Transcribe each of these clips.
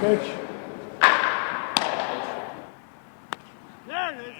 Coach. There it is.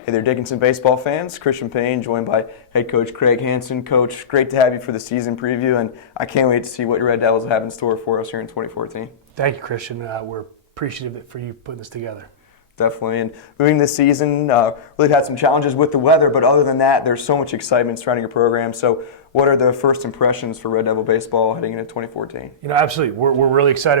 Hey there, Dickinson Baseball fans. Christian Payne, joined by head coach Craig Hanson. Coach, great to have you for the season preview, and I can't wait to see what your Red Devils have in store for us here in 2014. Thank you, Christian. We're appreciative for you putting this together. Definitely. And moving this season, really had some challenges with the weather, but other than that, there's so much excitement surrounding your program. So what are the first impressions for Red Devil Baseball heading into 2014? Absolutely. We're really excited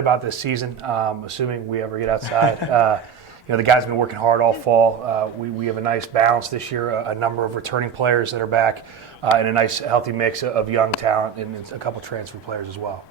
about this season, assuming we ever get outside. The guys have been working hard all fall. We have a nice balance this year, a number of returning players that are back, and a nice healthy mix of young talent and a couple transfer players as well.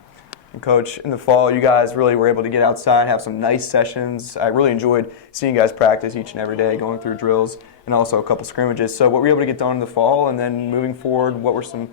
And Coach, in the fall, you guys really were able to get outside, have some nice sessions. I really enjoyed seeing you guys practice each and every day, going through drills, and also a couple scrimmages. So what were you able to get done in the fall, and then moving forward, what were some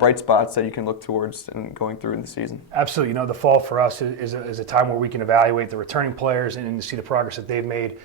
bright spots that you can look towards and going through in the season? Absolutely. The fall for us is a time where we can evaluate the returning players and to see the progress that they've made,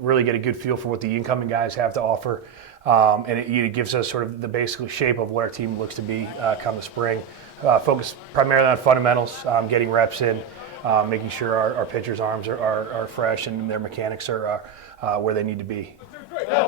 really get a good feel for what the incoming guys have to offer, and it gives us sort of the basic shape of what our team looks to be come the spring. Focus primarily on fundamentals, getting reps in, making sure our pitchers' arms are fresh and their mechanics are where they need to be.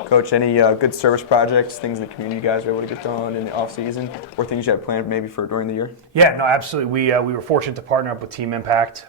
Coach, any good service projects, things in the community you guys were able to get done in the off-season, or things you have planned maybe for during the year? Yeah, no, absolutely. We were fortunate to partner up with Team Impact.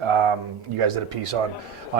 You guys did a piece on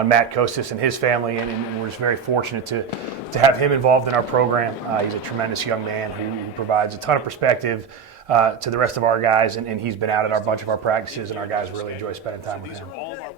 Matt Kostis and his family, and we're just very fortunate to have him involved in our program. He's a tremendous young man who provides a ton of perspective to the rest of our guys, and he's been out at a bunch of our practices, and our guys really enjoy spending time with him.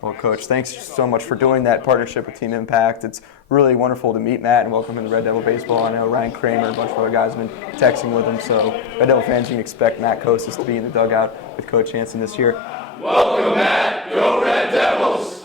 Well, Coach, thanks so much for doing that partnership with Team Impact. It's really wonderful to meet Matt and welcome him to Red Devil Baseball. I know Ryan Kramer and a bunch of other guys have been texting with him, so Red Devil fans, you can expect Matt Kostis to be in the dugout with Coach Hanson this year. Welcome, Matt. Go Red Devils!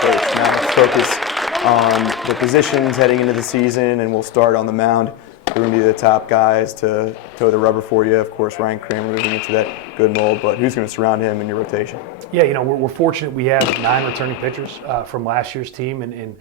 Coach, now let's focus on the positions heading into the season, and we'll start on the mound. We're going to be the top guys to toe the rubber for you. Of course, Ryan Kramer moving into that good mold, but who's going to surround him in your rotation? Yeah, we're fortunate we have 9 returning pitchers from last year's team and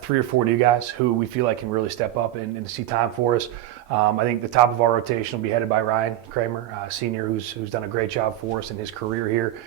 3 or 4 new guys who we feel like can really step up and see time for us. I think the top of our rotation will be headed by Ryan Kramer, senior, who's done a great job for us in his career here.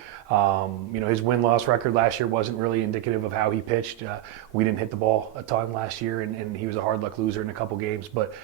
His win-loss record last year wasn't really indicative of how he pitched. We didn't hit the ball a ton last year, and he was a hard luck loser in a couple games. But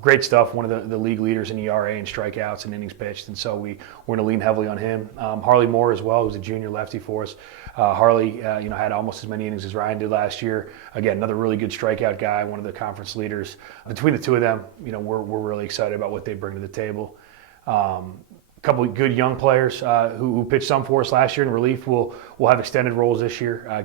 great stuff, one of the league leaders in ERA and strikeouts and innings pitched, and so we're going to lean heavily on him. Harley Moore as well, who's a junior lefty for us. Harley, had almost as many innings as Ryan did last year. Again, another really good strikeout guy, one of the conference leaders. Between the two of them, we're really excited about what they bring to the table. A couple of good young players who pitched some for us last year in relief will have extended roles this year.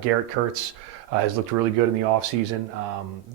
Garrett Kurtz has looked really good in the offseason,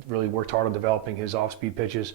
really worked hard on developing his off-speed pitches.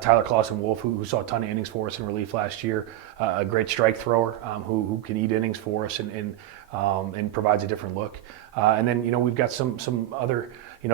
Tyler Clausen-Wolf, who saw a ton of innings for us in relief last year, a great strike thrower who can eat innings for us and provides a different look. And then, we've got some other,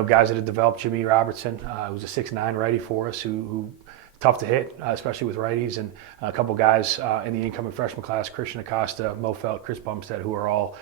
guys that have developed. Jimmy Robertson, who's a 6'9" righty for us, who tough to hit, especially with righties, and a couple guys in the incoming freshman class, Christian Acosta, Mo Felt, Chris Bumstead, who are all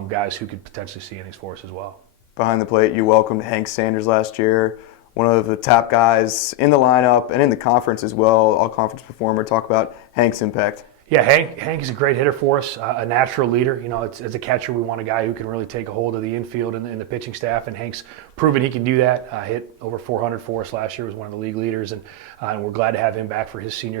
guys who could potentially see innings for us as well. Behind the plate, you welcomed Hank Sanders last year, one of the top guys in the lineup and in the conference as well, all-conference performer. Talk about Hank's impact. Yeah, Hank is a great hitter for us, a natural leader. As a catcher, we want a guy who can really take a hold of the infield and the pitching staff, and Hank's proven he can do that. Hit over 400 for us last year, was one of the league leaders, and we're glad to have him back for his senior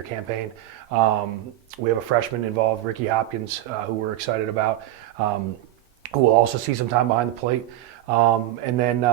campaign. We have a freshman involved, Ricky Hopkins, who we're excited about, who will also see some time behind the plate. And then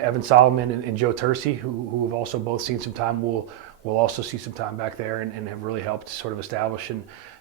Evan Solomon and Joe Tercey, who have also both seen some time, will also see some time back there and have really helped sort of establish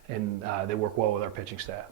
and they work well with our pitching staff.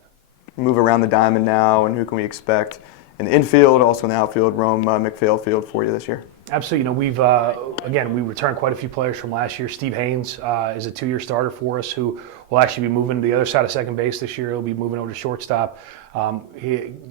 Move around the diamond now, and who can we expect in the infield, also in the outfield, Rome McPhail Field for you this year? Absolutely. We've we returned quite a few players from last year. Steve Haynes is a 2-year starter for us who will actually be moving to the other side of second base this year. He'll be moving over to shortstop.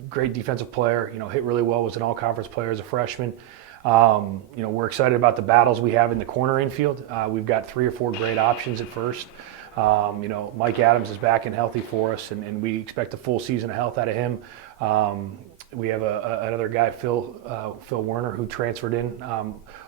Great defensive player. Hit really well. Was an all-conference player as a freshman. We're excited about the battles we have in the corner infield. We've got 3 or 4 great options at first. Mike Adams is back and healthy for us, and we expect a full season of health out of him. We have another guy, Phil Werner, who transferred in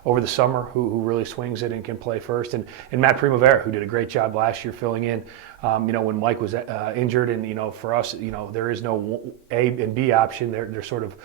over the summer, who really swings it and can play first, and Matt Primavera, who did a great job last year filling in. When Mike was injured, and for us, there is no A and B option. They're sort of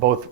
both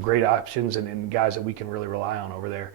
great options and guys that we can really rely on over there.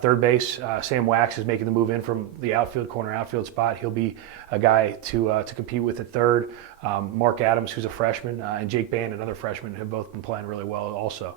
Third base, Sam Wax is making the move in from the corner outfield spot. He'll be a guy to compete with at third. Mark Adams, who's a freshman, and Jake Band, another freshman, have both been playing really well also.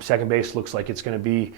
Second base looks like it's going to be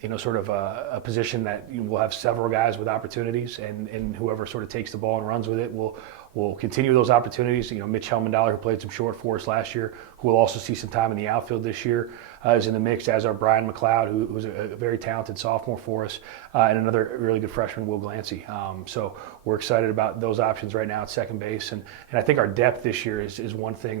sort of a position that we'll have several guys with opportunities, and whoever sort of takes the ball and runs with it will continue those opportunities. Mitch Helmandollar, who played some short for us last year, who will also see some time in the outfield this year, is in the mix, as are Brian McLeod, who's a very talented sophomore for us, and another really good freshman, Will Glancy. So we're excited about those options right now at second base, and I think our depth this year is one thing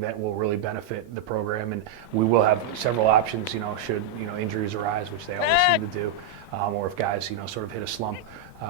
that will really benefit the program, and we will have several options, should injuries arise, which they always seem to do, or if guys sort of hit a slump,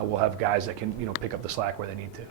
we'll have guys that can pick up the slack where they need to.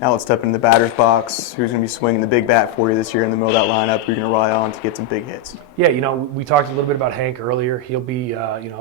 Now let's step into the batter's box. Who's going to be swinging the big bat for you this year in the middle of that lineup? Who you're going to rely on to get some big hits? Yeah, we talked a little bit about Hank earlier. He'll be,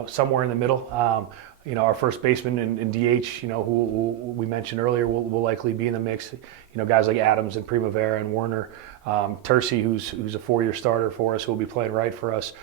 somewhere in the middle. Our first baseman in DH, who we mentioned earlier, will likely be in the mix. Guys like Adams and Primavera and Werner. Tercey, who's a 4-year starter for us, who will be playing right for us,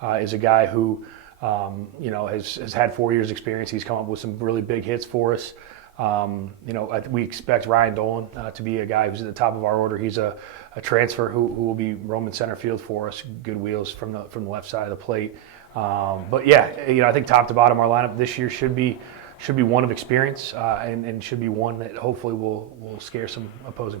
is a guy who, has had 4 years experience. He's come up with some really big hits for us. We expect Ryan Dolan to be a guy who's at the top of our order. He's a transfer who will be roaming center field for us. Good wheels from the left side of the plate. But yeah, I think top to bottom our lineup this year should be one of experience and should be one that hopefully will scare some opposing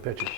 pitchers.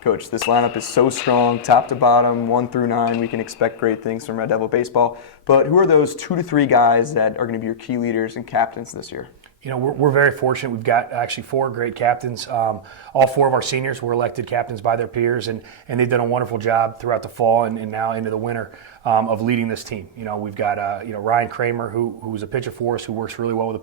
Coach, this lineup is so strong, top to bottom, 1 through 9. We can expect great things from Red Devil Baseball. But who are those 2 to 3 guys that are going to be your key leaders and captains this year? We're very fortunate. We've got actually 4 great captains. All 4 of our seniors were elected captains by their peers, and they've done a wonderful job throughout the fall and now into the winter of leading this team. We've got Ryan Kramer, who's a pitcher for us, who works really well with the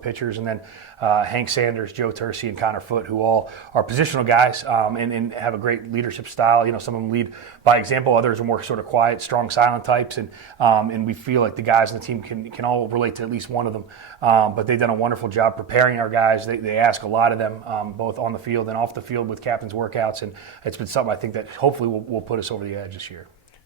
pitchers, and then Hank Sanders, Joe Tercey, and Connor Foote, who all are positional guys and have a great leadership style. Some of them lead by example. Others are more sort of quiet, strong, silent types, and we feel like the guys on the team can all relate to at least one of them. But they've done a wonderful job preparing our guys. They ask a lot of them, both on the field and off the field with captains' workouts, and it's been something I think that hopefully will put us over the edge this year.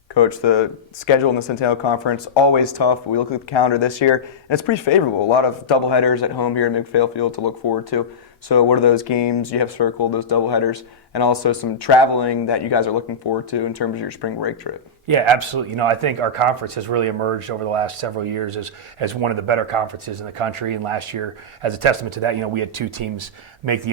Coach, the schedule in the Centennial Conference, always tough. We look at the calendar this year, and it's pretty favorable. A lot of doubleheaders at home here in McPhail Field to look forward to. So what are those games you have circled, those doubleheaders, and also some traveling that you guys are looking forward to in terms of your spring break trip? Yeah, absolutely. I think our conference has really emerged over the last several years as one of the better conferences in the country. And last year, as a testament to that, we had 2 teams make the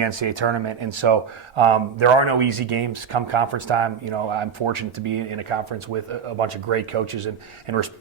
NCAA tournament. And so there are no easy games come conference time. I'm fortunate to be in a conference with a bunch of great coaches and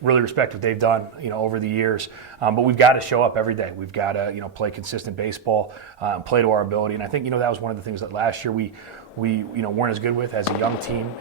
really respect what they've done, over the years. But we've got to show up every day. We've got to, play consistent baseball, play to our ability. And I think, that was one of the things that last year we weren't as good with as a young team.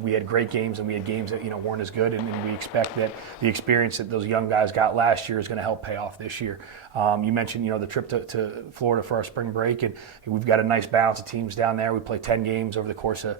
We had great games and we had games that weren't as good, and we expect that the experience that those young guys got last year is going to help pay off this year. You mentioned the trip to Florida for our spring break, and we've got a nice balance of teams down there. We play 10 games over the course of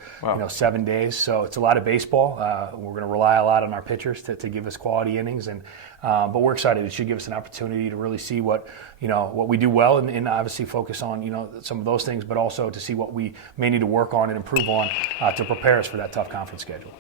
7 days, so it's a lot of baseball. We're going to rely a lot on our pitchers to give us quality innings, and but we're excited. It should give us an opportunity to really see what we do well, and obviously focus on some of those things, but also to see what we may need to work on and improve on to prepare us for that tough conference schedule.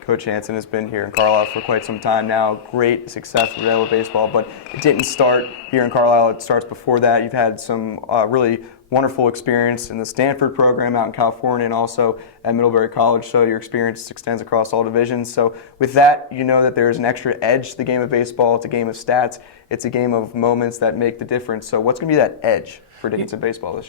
Coach Hanson has been here in Carlisle for quite some time now. Great success with Red Devil Baseball, but it didn't start here in Carlisle. It starts before that. You've had some really wonderful experience in the Stanford program out in California and also at Middlebury College, so your experience extends across all divisions. So with that, that there's an extra edge to the game of baseball. It's a game of stats. It's a game of moments that make the difference. So what's going to be that edge for Dickinson Baseball this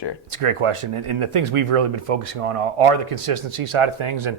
year? It's a great question, and the things we've really been focusing on are the consistency side of things, and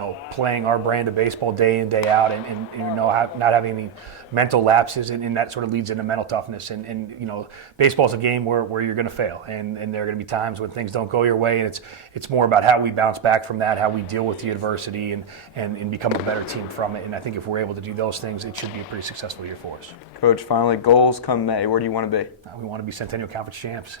playing our brand of baseball day in, day out, and not having any mental lapses, and that sort of leads into mental toughness. And baseball's a game where you're going to fail, and there are going to be times when things don't go your way, and it's more about how we bounce back from that, how we deal with the adversity, and become a better team from it. And I think if we're able to do those things, it should be a pretty successful year for us. Coach, finally, goals come May. Where do you want to be? We want to be Centennial Conference champs. champs,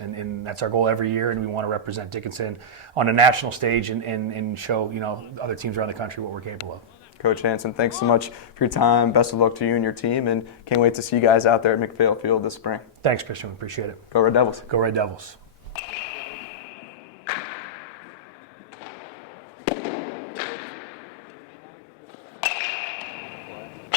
and that's our goal every year, and we want to represent Dickinson on a national stage and show, other teams around the country what we're capable of. Coach Hanson, thanks so much for your time. Best of luck to you and your team, and can't wait to see you guys out there at McPhail Field this spring. Thanks, Christian. We appreciate it. Go Red Devils. Go Red Devils.